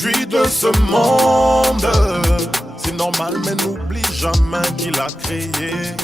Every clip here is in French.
produit de ce monde. C'est normal, mais n'oublie jamais qu'il a créé.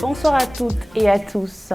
Bonsoir à toutes et à tous.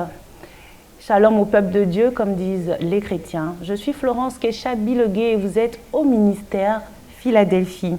Shalom au peuple de Dieu, comme disent les chrétiens. Je suis Florence Kesha-Bilogué et vous êtes au ministère Philadelphie.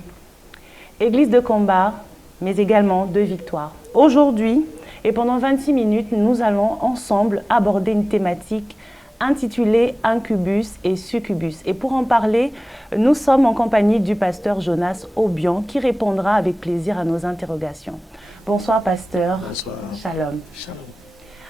Église de combat, mais également de victoire. Aujourd'hui, et pendant 26 minutes, nous allons ensemble aborder une thématique intitulée Incubus et Succubus. Et pour en parler, nous sommes en compagnie du pasteur Jonas Obian qui répondra avec plaisir à nos interrogations. Bonsoir pasteur. Bonsoir. Shalom. Shalom.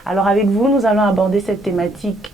Alors avec vous, nous allons aborder cette thématique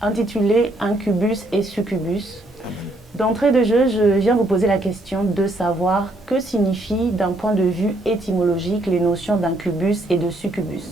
intitulée Incubus et Succubus. Amen. D'entrée de jeu, je viens vous poser la question de savoir que signifient d'un point de vue étymologique les notions d'incubus et de succubus.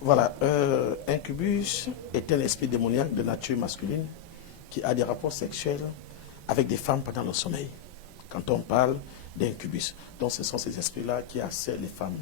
Voilà, incubus est un esprit démoniaque de nature masculine qui a des rapports sexuels avec des femmes pendant le sommeil. Quand on parle d'incubus, donc ce sont ces esprits-là qui harcèlent les femmes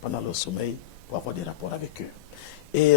pendant leur sommeil pour avoir des rapports avec eux. Et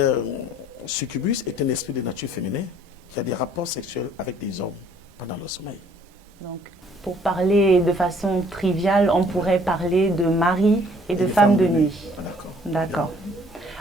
succubus est un esprit de nature féminine qui a des rapports sexuels avec des hommes pendant leur sommeil. Donc, pour parler de façon triviale, on pourrait parler de mari et de femme de nuit. Ah, d'accord. D'accord.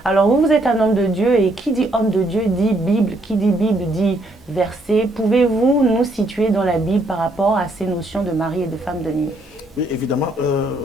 Alors, vous êtes un homme de Dieu et qui dit homme de Dieu dit Bible, qui dit Bible dit verset. Pouvez-vous nous situer dans la Bible par rapport à ces notions de mari et de femme de nuit? Oui, évidemment,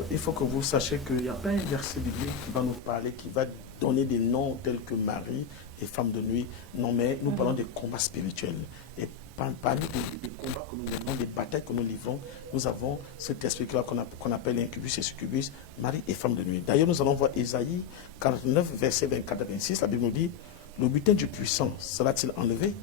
il faut que vous sachiez qu'il n'y a pas un verset biblique qui va nous parler, qui va donner des noms tels que mari et femme de nuit. Non, mais nous parlons des combats spirituels. Et parmi les combats que nous menons, des batailles que nous livrons, nous avons cet esprit-là qu'on appelle incubus et succubus, mari et femme de nuit. D'ailleurs, nous allons voir Ésaïe 49, versets 24 à 26. La Bible nous dit, le butin du puissant sera-t-il enlevé?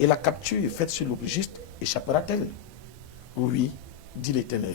Et la capture faite sur le juste échappera-t-elle? Oui, dit l'Éternel.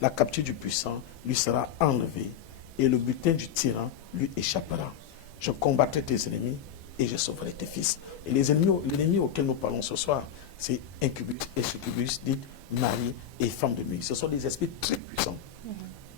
La capture du puissant lui sera enlevée et le butin du tyran lui échappera. Je combattrai tes ennemis et je sauverai tes fils. Et l'ennemi auquel nous parlons ce soir, c'est incubus et succubus, dit mari et femme de nuit. Ce sont des esprits très puissants,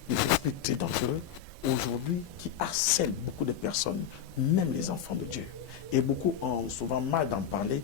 des esprits très dangereux, aujourd'hui, qui harcèlent beaucoup de personnes, même les enfants de Dieu. Et beaucoup ont souvent mal d'en parler,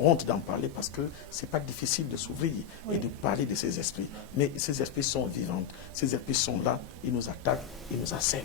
honte d'en parler parce que ce n'est pas difficile de s'ouvrir et de parler de ces esprits. Mais ces esprits sont vivants, ces esprits sont là, ils nous attaquent, ils nous harcèlent.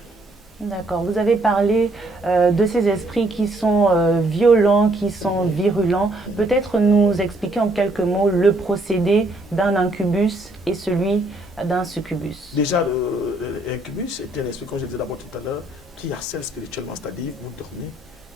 D'accord. Vous avez parlé de ces esprits qui sont violents, qui sont virulents. Peut-être nous expliquer en quelques mots le procédé d'un incubus et celui d'un succubus. Déjà, l'incubus est un esprit, comme je disais d'abord tout à l'heure, qui harcèle spirituellement, c'est-à-dire vous dormez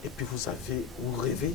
et puis vous rêvez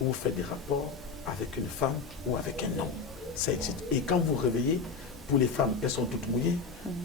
ou vous faites des rapports avec une femme ou avec un homme. Ça existe. Et quand vous réveillez, pour les femmes, elles sont toutes mouillées.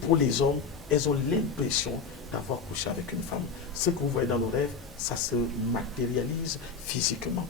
Pour les hommes, elles ont l'impression d'avoir couché avec une femme. Ce que vous voyez dans nos rêves, ça se matérialise physiquement.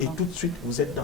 Et tout de suite, vous êtes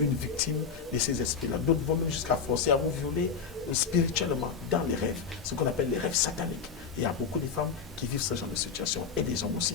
une victime de ces esprits-là. D'autres vont même jusqu'à forcer à vous violer spirituellement dans les rêves, ce qu'on appelle les rêves sataniques. Et il y a beaucoup de femmes qui vivent ce genre de situation, et des hommes aussi.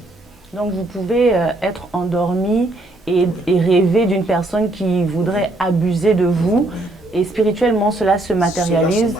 Donc vous pouvez être endormi et rêver d'une personne qui voudrait abuser de vous. Et spirituellement, cela se matérialise.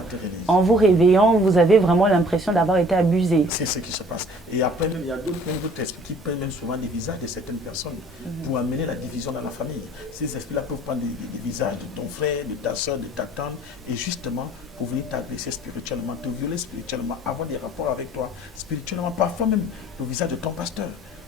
En vous réveillant, vous avez vraiment l'impression d'avoir été abusé. C'est ce qui se passe. Et après, il y a d'autres esprits qui prennent même souvent des visages de certaines personnes pour amener la division dans la famille. Ces esprits-là peuvent prendre des visages de ton frère, de ta soeur, de ta tante, et justement pour venir t'agresser spirituellement, te violer spirituellement, avoir des rapports avec toi spirituellement, parfois même le visage de ton pasteur.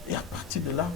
Et à partir de là,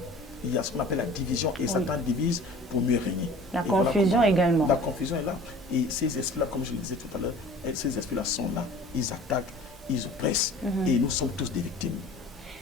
il y a ce qu'on appelle la division, et Satan divise pour mieux régner. La confusion également. La confusion est là. Et ces esprits-là, comme je le disais tout à l'heure, ces esprits-là sont là, ils attaquent, ils oppressent, et nous sommes tous des victimes.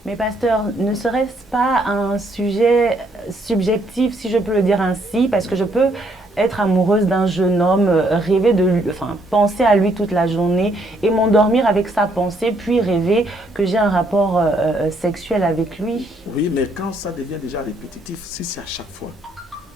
Mais pasteur, ne serait-ce pas un sujet subjectif, si je peux le dire ainsi, parce que je peux être amoureuse d'un jeune homme, rêver de lui, enfin, penser à lui toute la journée et m'endormir avec sa pensée, puis rêver que j'ai un rapport sexuel avec lui. Oui, mais quand ça devient déjà répétitif, si c'est à chaque fois,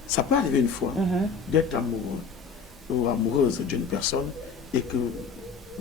ça peut arriver une fois d'être amoureux ou amoureuse d'une personne et que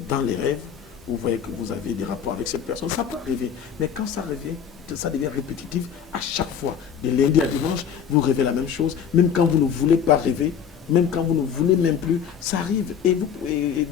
dans les rêves, vous voyez que vous avez des rapports avec cette personne, ça peut arriver. Mais quand ça devient répétitif, à chaque fois, de lundi à dimanche, vous rêvez la même chose, même quand vous ne voulez pas rêver, même quand vous ne voulez même plus, ça arrive. Et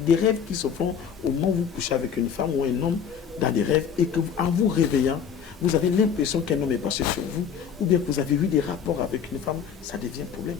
des rêves qui se font au moment où vous couchez avec une femme ou un homme dans des rêves, et que en vous réveillant, vous avez l'impression qu'un homme est passé sur vous, ou bien que vous avez eu des rapports avec une femme, ça devient un problème.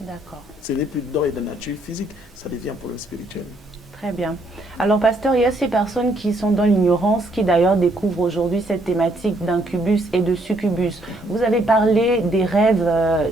D'accord. Ce n'est plus d'ordre et de nature physique, ça devient un problème spirituel. Très bien. Alors, pasteur, il y a ces personnes qui sont dans l'ignorance, qui d'ailleurs découvrent aujourd'hui cette thématique d'incubus et de succubus. Vous avez parlé des rêves,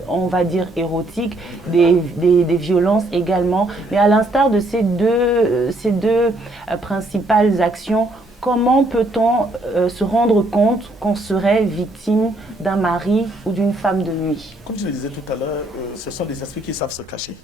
on va dire, érotiques, des violences également. Mais à l'instar de ces deux principales actions, comment peut-on se rendre compte qu'on serait victime d'un mari ou d'une femme de nuit? Comme je le disais tout à l'heure, ce sont des esprits qui savent se cacher.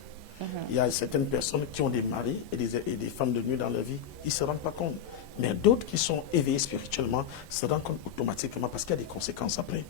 Il y a certaines personnes qui ont des maris et des femmes de nuit dans leur vie, ils ne se rendent pas compte. Mais d'autres qui sont éveillés spirituellement se rendent compte automatiquement parce qu'il y a des conséquences après.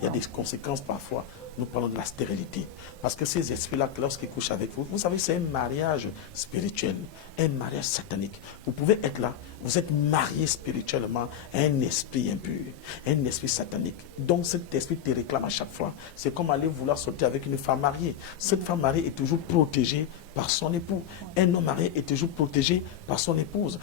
Il y a des conséquences parfois. Nous parlons de la stérilité. Parce que ces esprits-là, lorsqu'ils couchent avec vous, vous savez, c'est un mariage spirituel, un mariage satanique. Vous pouvez être là, vous êtes marié spirituellement à un esprit impur, un esprit satanique. Donc cet esprit te réclame à chaque fois. C'est comme aller vouloir sauter avec une femme mariée. Cette femme mariée est toujours protégée par son époux. Un homme marié est toujours protégé par son épouse.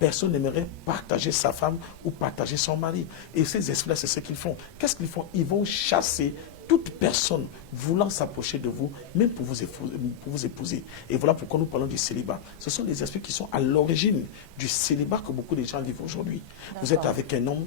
Personne n'aimerait partager sa femme ou partager son mari. Et ces esprits-là, c'est ce qu'ils font. Qu'est-ce qu'ils font? Ils vont chasser toute personne voulant s'approcher de vous, même pour vous épouser. Et voilà pourquoi nous parlons du célibat. Ce sont des esprits qui sont à l'origine du célibat que beaucoup de gens vivent aujourd'hui. Vous êtes avec un homme,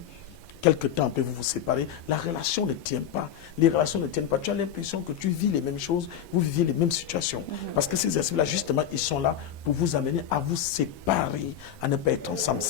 quelque temps après vous vous séparez, la relation ne tient pas. Les relations ne tiennent pas. Tu as l'impression que tu vis les mêmes choses, vous vivez les mêmes situations. Parce que ces esprits-là, justement, ils sont là pour vous amener à vous séparer, à ne pas être ensemble.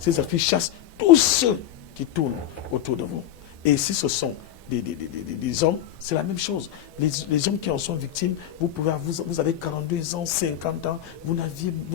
Ces esprits chassent tous ceux qui tournent autour de vous. Et si ce sont des hommes, c'est la même chose. Les hommes qui en sont victimes, vous avez 42 ans, 50 ans, vous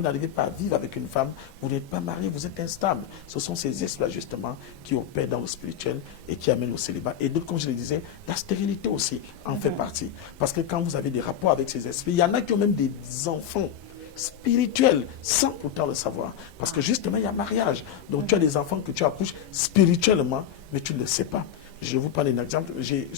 n'arrivez pas à vivre avec une femme, vous n'êtes pas marié, vous êtes instable. Ce sont ces esprits-là, justement, qui opèrent dans le spirituel et qui amènent au célibat. Et d'autres, comme je le disais, la stérilité aussi en fait partie. Parce que quand vous avez des rapports avec ces esprits, il y en a qui ont même des enfants spirituels, sans pourtant le savoir. Parce que justement, il y a mariage. Donc tu as des enfants que tu accouches spirituellement, mais tu ne le sais pas. Je vous parle d'un exemple. J'ai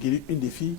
guéri une des filles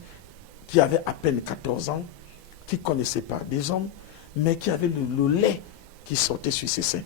qui avait à peine 14 ans, qui ne connaissait pas des hommes, mais qui avait le lait qui sortait sur ses seins.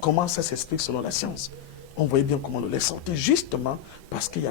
Comment ça s'explique selon la science? On voyait bien comment le lait sortait, justement parce qu'elle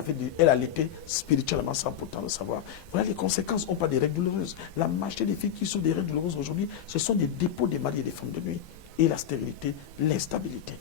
allaitait spirituellement sans pourtant le savoir. Voilà les conséquences. On parle des règles douloureuses. La majorité des filles qui sont des règles douloureuses aujourd'hui, ce sont des dépôts des maris et des femmes de nuit. Et la stérilité, l'instabilité.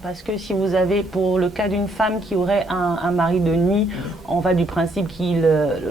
Parce que si vous avez, pour le cas d'une femme qui aurait un mari de nuit, on va du principe qu'il,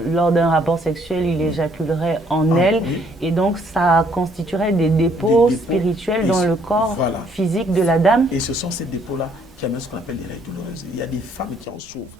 lors d'un rapport sexuel, il éjaculerait en elle. Oui. Et donc, ça constituerait des dépôts spirituels dans le corps physique de la dame. Et ce sont ces dépôts-là qui amènent ce qu'on appelle les règles douloureuses. Il y a des femmes qui en souffrent,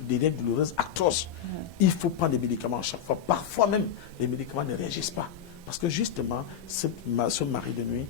des règles douloureuses atroces. Il faut prendre des médicaments à chaque fois. Parfois même, les médicaments ne réagissent pas. Parce que justement, ce mari de nuit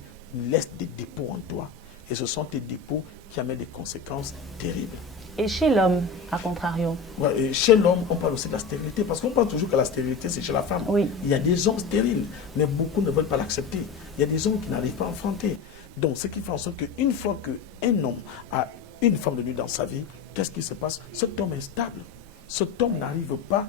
laisse des dépôts en toi. Et ce sont tes dépôts qui amènent des conséquences terribles. Et chez l'homme, à contrario? Ouais, chez l'homme, on parle aussi de la stérilité. Parce qu'on pense toujours que la stérilité, c'est chez la femme. Oui. Il y a des hommes stériles, mais beaucoup ne veulent pas l'accepter. Il y a des hommes qui n'arrivent pas à enfanter. Donc, ce qui fait en sorte qu'une fois qu'un homme a une femme de nuit dans sa vie, qu'est-ce qui se passe? Cet homme est stable. Cet homme n'arrive pas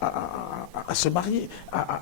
à se marier,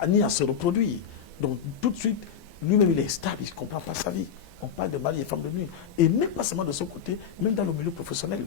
ni à se reproduire. Donc, tout de suite, lui-même, il est stable, il ne comprend pas sa vie. On parle de mari et femme de nuit. Et même pas seulement de ce côté, même dans le milieu professionnel.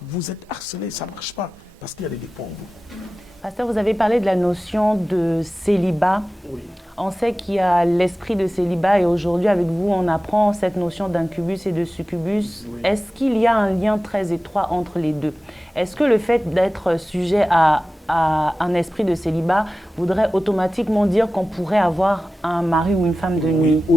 Vous êtes harcelé, ça ne marche pas, parce qu'il y a des dépôts en vous. Pasteur, vous avez parlé de la notion de célibat. Oui. On sait qu'il y a l'esprit de célibat et aujourd'hui, avec vous, on apprend cette notion d'incubus et de succubus. Oui. Est-ce qu'il y a un lien très étroit entre les deux? Est-ce que le fait d'être sujet à un esprit de célibat voudrait automatiquement dire qu'on pourrait avoir un mari ou une femme de nuit? Oui,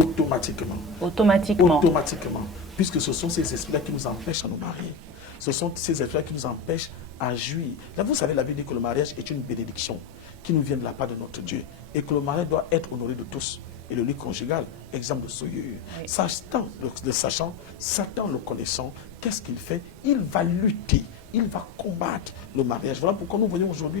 automatiquement. Automatiquement. Automatiquement. Puisque ce sont ces esprits-là qui nous empêchent à nous marier. Ce sont ces esprits-là qui nous empêchent à jouir. Là, vous savez, la Bible dit que le mariage est une bénédiction qui nous vient de la part de notre Dieu. Et que le mariage doit être honoré de tous. Et le lit conjugal, exemple de souillure. Oui. Sachant, Satan le connaissant, qu'est-ce qu'il fait? Il va lutter. Il va combattre le mariage. Voilà pourquoi nous voyons aujourd'hui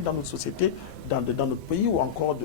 dans notre société, dans notre pays ou encore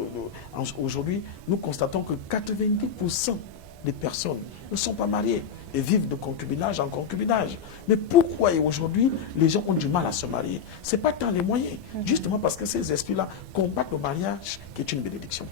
aujourd'hui, nous constatons que 90% des personnes ne sont pas mariées et vivent de concubinage en concubinage. Mais pourquoi aujourd'hui les gens ont du mal à se marier? Ce n'est pas tant les moyens, justement parce que ces esprits-là combattent le mariage qui est une bénédiction.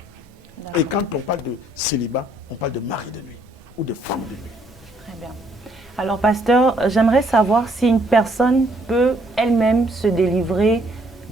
Et quand on parle de célibat, on parle de mari de nuit ou de femme de nuit. Très bien. Alors, pasteur, j'aimerais savoir si une personne peut elle-même se délivrer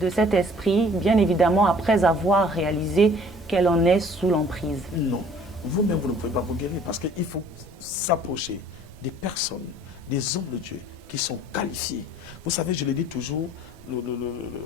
de cet esprit, bien évidemment après avoir réalisé qu'elle en est sous l'emprise. Non. Vous-même, vous ne pouvez pas vous guérir parce qu'il faut s'approcher des personnes, des hommes de Dieu qui sont qualifiés. Vous savez, je le dis toujours,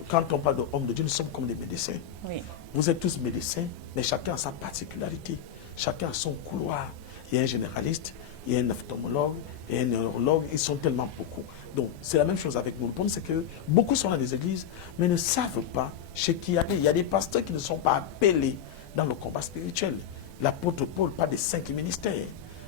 quand on parle d'hommes de Dieu, nous sommes comme des médecins. Oui. Vous êtes tous médecins, mais chacun a sa particularité. Chacun a son couloir. Il y a un généraliste, il y a un ophtalmologue, il y a un neurologue. Ils sont tellement beaucoup. Donc, c'est la même chose avec nous. Le problème, c'est que beaucoup sont dans les églises, mais ne savent pas chez qui aller. Il y a des pasteurs qui ne sont pas appelés dans le combat spirituel. L'apôtre Paul parle des 5 ministères.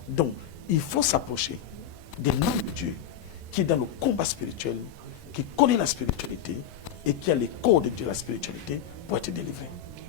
Donc, il faut s'approcher des noms de Dieu qui est dans le combat spirituel, qui connaît la spiritualité et qui a les codes de Dieu, la spiritualité, pour être délivré.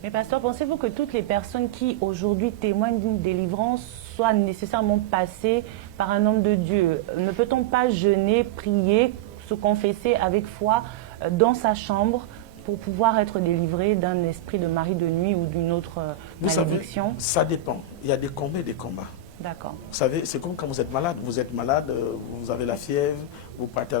Mais pasteur, pensez-vous que toutes les personnes qui aujourd'hui témoignent d'une délivrance soient nécessairement passées par un homme de Dieu? Ne peut-on pas jeûner, prier, se confesser avec foi dans sa chambre pour pouvoir être délivré d'un esprit de mari de nuit ou d'une autre malédiction? Savez, ça dépend. Il y a des combats et des combats. D'accord. Vous savez, c'est comme quand vous êtes malade. Vous êtes malade, vous avez la fièvre, vous partez à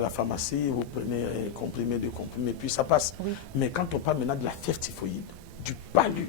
la pharmacie, vous prenez un comprimé, 2 comprimés, puis ça passe. Oui. Mais quand on parle maintenant de la fièvre typhoïde, du palu,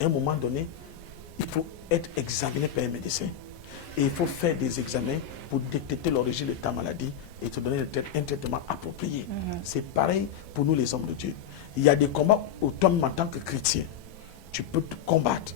à un moment donné, il faut être examiné par un médecin. Et il faut faire des examens pour détecter l'origine de ta maladie et te donner un traitement approprié. C'est pareil pour nous les hommes de Dieu. Il y a des combats où toi-même en tant que chrétien, tu peux te combattre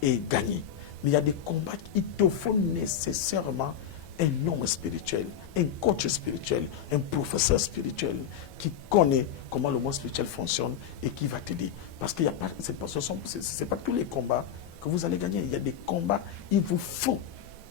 et gagner. Mais il y a des combats, il te faut nécessairement un homme spirituel, un coach spirituel, un professeur spirituel qui connaît comment le monde spirituel fonctionne et qui va t'aider. Parce qu'il n'y a pas, c'est pas tous les combats que vous allez gagner. Il y a des combats, il vous faut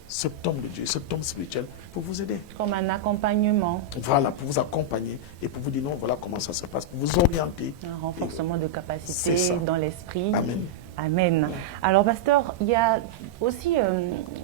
cet homme de Dieu, cet homme spirituel pour vous aider. Comme un accompagnement. Voilà, pour vous accompagner et pour vous dire non, voilà comment ça se passe, pour vous orienter. Un renforcement de capacité dans l'esprit. Amen. Amen. Alors, pasteur, il y a aussi,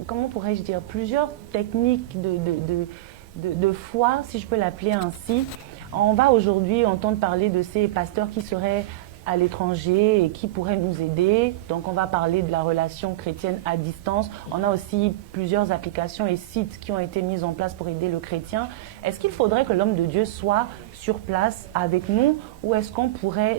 comment pourrais-je dire, plusieurs techniques de foi, si je peux l'appeler ainsi. On va aujourd'hui entendre parler de ces pasteurs qui seraient à l'étranger et qui pourraient nous aider. Donc, on va parler de la relation chrétienne à distance. On a aussi plusieurs applications et sites qui ont été mis en place pour aider le chrétien. Est-ce qu'il faudrait que l'homme de Dieu soit sur place avec nous ou est-ce qu'on pourrait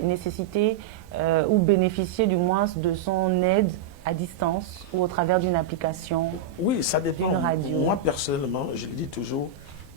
nécessiter ou bénéficier du moins de son aide à distance ou au travers d'une application? Oui, ça dépend. D'une radio. Moi, personnellement, je le dis toujours,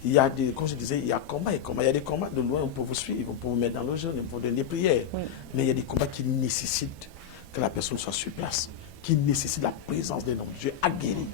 il y a des, comme je disais, il y a combat et combat. Il y a des combats de loin, on peut vous suivre, on peut vous mettre dans le jeûne, on peut vous donner des prières. Oui. Mais il y a des combats qui nécessitent que la personne soit sur place, qui nécessitent la présence d'un homme de Dieu aguerri,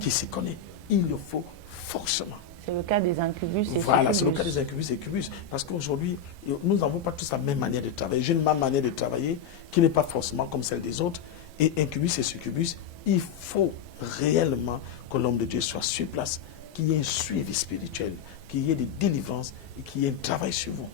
qui s'y connaît. Il le faut forcément. C'est le cas des incubus et Voilà, c'est le succubus. cas des incubus et succubus. Parce qu'aujourd'hui, nous n'avons pas tous la même manière de travailler. J'ai ma manière de travailler qui n'est pas forcément comme celle des autres. Et incubus et succubus, il faut réellement que l'homme de Dieu soit sur place, qu'il y ait un suivi spirituel, qu'il y ait des délivrances et qu'il y ait un travail sur vous.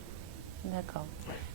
D'accord.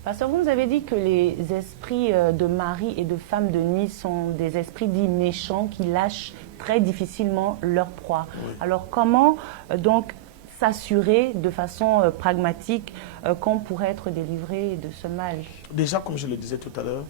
Pasteur, vous nous avez dit que les esprits de mari et de femme de nuit sont des esprits dits méchants qui lâchent très difficilement leur proie. Oui. Alors comment donc s'assurer de façon pragmatique qu'on pourrait être délivré de ce mal? Déjà, comme je le disais tout à l'heure,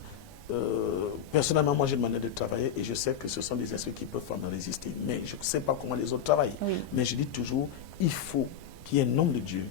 personnellement, moi j'ai une manière de travailler et je sais que ce sont des esprits qui peuvent me résister. Mais je ne sais pas comment les autres travaillent. Oui. Mais je dis toujours, il faut qu'il y ait un homme de Dieu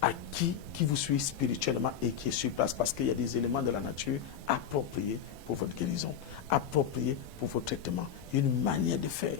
à qui vous suit spirituellement et qui est sur place parce qu'il y a des éléments de la nature appropriés pour votre guérison, appropriés pour votre traitement. Il y a une manière de faire.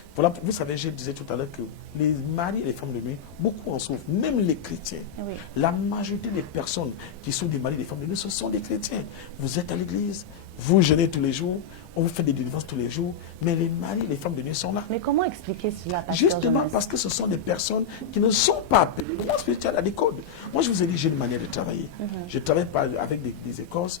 Voilà, vous savez, je disais tout à l'heure que les maris et les femmes de nuit, beaucoup en souffrent, même les chrétiens. Oui. La majorité des personnes qui sont des maris et des femmes de nuit, ce sont des chrétiens. Vous êtes à l'église, vous jeûnez tous les jours, on vous fait des délivrances tous les jours, mais les maris et les femmes de nuit sont là. Mais comment expliquer cela, pasteur Justement Jonas? parce que ce sont des personnes qui ne sont pas appelées. Le monde spirituel a des codes. Moi, je vous ai dit, j'ai une manière de travailler. Je travaille pas avec des écorces,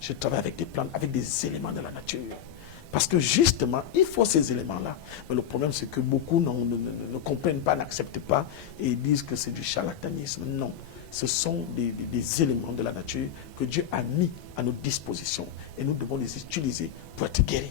je travaille avec des plantes, avec des éléments de la nature. Parce que justement, il faut ces éléments-là. Mais le problème, c'est que beaucoup ne comprennent pas, n'acceptent pas et disent que c'est du charlatanisme. Non. Ce sont des éléments de la nature que Dieu a mis à notre disposition. Et nous devons les utiliser pour être guéris.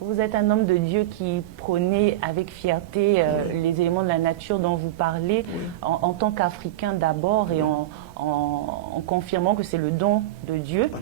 Vous êtes un homme de Dieu qui prônait avec fierté les éléments de la nature dont vous parlez, en tant qu'Africain d'abord et en confirmant que c'est le don de Dieu. Amen.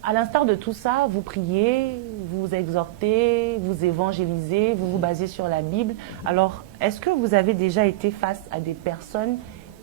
À l'instar de tout ça, vous priez, vous exhortez, vous évangélisez, vous vous basez sur la Bible. Alors, est-ce que vous avez déjà été face à des personnes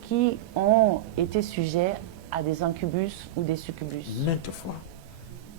qui ont été sujets à des incubus ou des succubus? Maintes fois.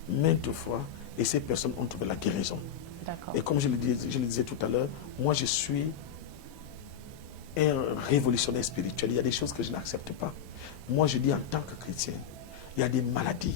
Maintes fois. et ces personnes ont trouvé la guérison. D'accord. Et comme je le disais tout à l'heure, moi je suis un révolutionnaire spirituel. Il y a des choses que je n'accepte pas. Moi je dis en tant que chrétien, il y a des maladies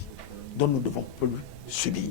dont nous ne devons plus subir.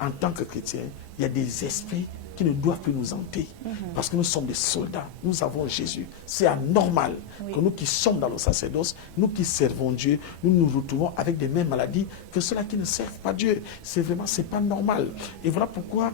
En tant que chrétien, il y a des esprits qui ne doivent plus nous hanter. Parce que nous sommes des soldats. Nous avons Jésus. C'est anormal que nous qui sommes dans le sacerdoce, nous qui servons Dieu, nous nous retrouvons avec des mêmes maladies que ceux-là qui ne servent pas Dieu. C'est vraiment, c'est pas normal. Et voilà pourquoi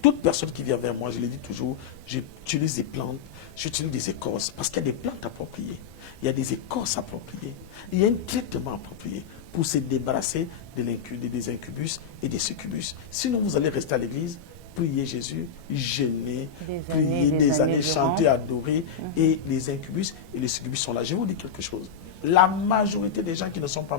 toute personne qui vient vers moi, je le dis toujours, j'utilise des plantes, j'utilise des écorces, parce qu'il y a des plantes appropriées, il y a des écorces appropriées, il y a un traitement approprié pour se débarrasser des incubus et des succubus. Sinon, vous allez rester à l'église, prier Jésus, jeûner, prier des années, chanter, adorer, et les incubus et les succubus sont là. Je vais vous dire quelque chose. La majorité des gens qui ne sont pas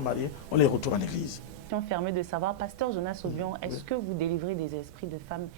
mariés, on les retrouve à l'église. Fermé de savoir, Pasteur Jonas Obion, est-ce que vous délivrez des esprits de femmes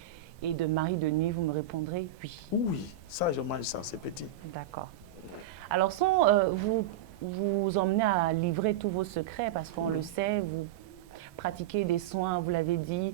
et de maris de nuit? Vous me répondrez oui. Oui, ça je mange ça, c'est petit. D'accord. Alors sans vous emmener à livrer tous vos secrets, parce qu'on le sait, vous pratiquez des soins, vous l'avez dit,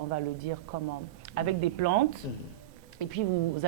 on va le dire comment, avec des plantes. Et puis vous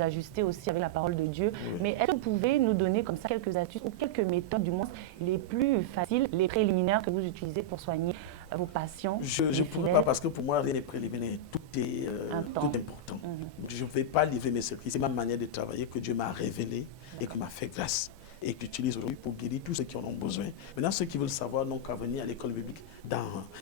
ajustez aussi avec la parole de Dieu. Mais est-ce que vous pouvez nous donner comme ça quelques astuces ou quelques méthodes, du moins les plus faciles, les préliminaires que vous utilisez pour soigner vos patients? Je ne pourrais pas, parce que pour moi, les préliminaires, tout est important. Je ne vais pas livrer mes secrets. C'est ma manière de travailler que Dieu m'a révélé et que m'a fait grâce, et que j'utilise aujourd'hui pour guérir tous ceux qui en ont besoin. Maintenant, ceux qui veulent savoir n'ont qu'à venir à l'école biblique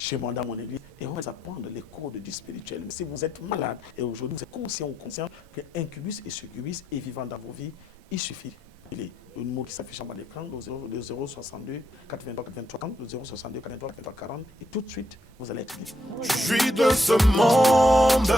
chez moi, dans mon église, et on va apprendre les cours de Dieu spirituel. Mais si vous êtes malade, et aujourd'hui vous êtes conscient ou conscient que incubus et succubus est vivant dans vos vies, il suffit. Il est un mot qui s'affiche en bas de l'écran, le 062 83 83 40, le 062 83 83 40, et tout de suite, vous allez être libre. Je suis de ce monde,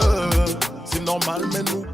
c'est normal, mais nous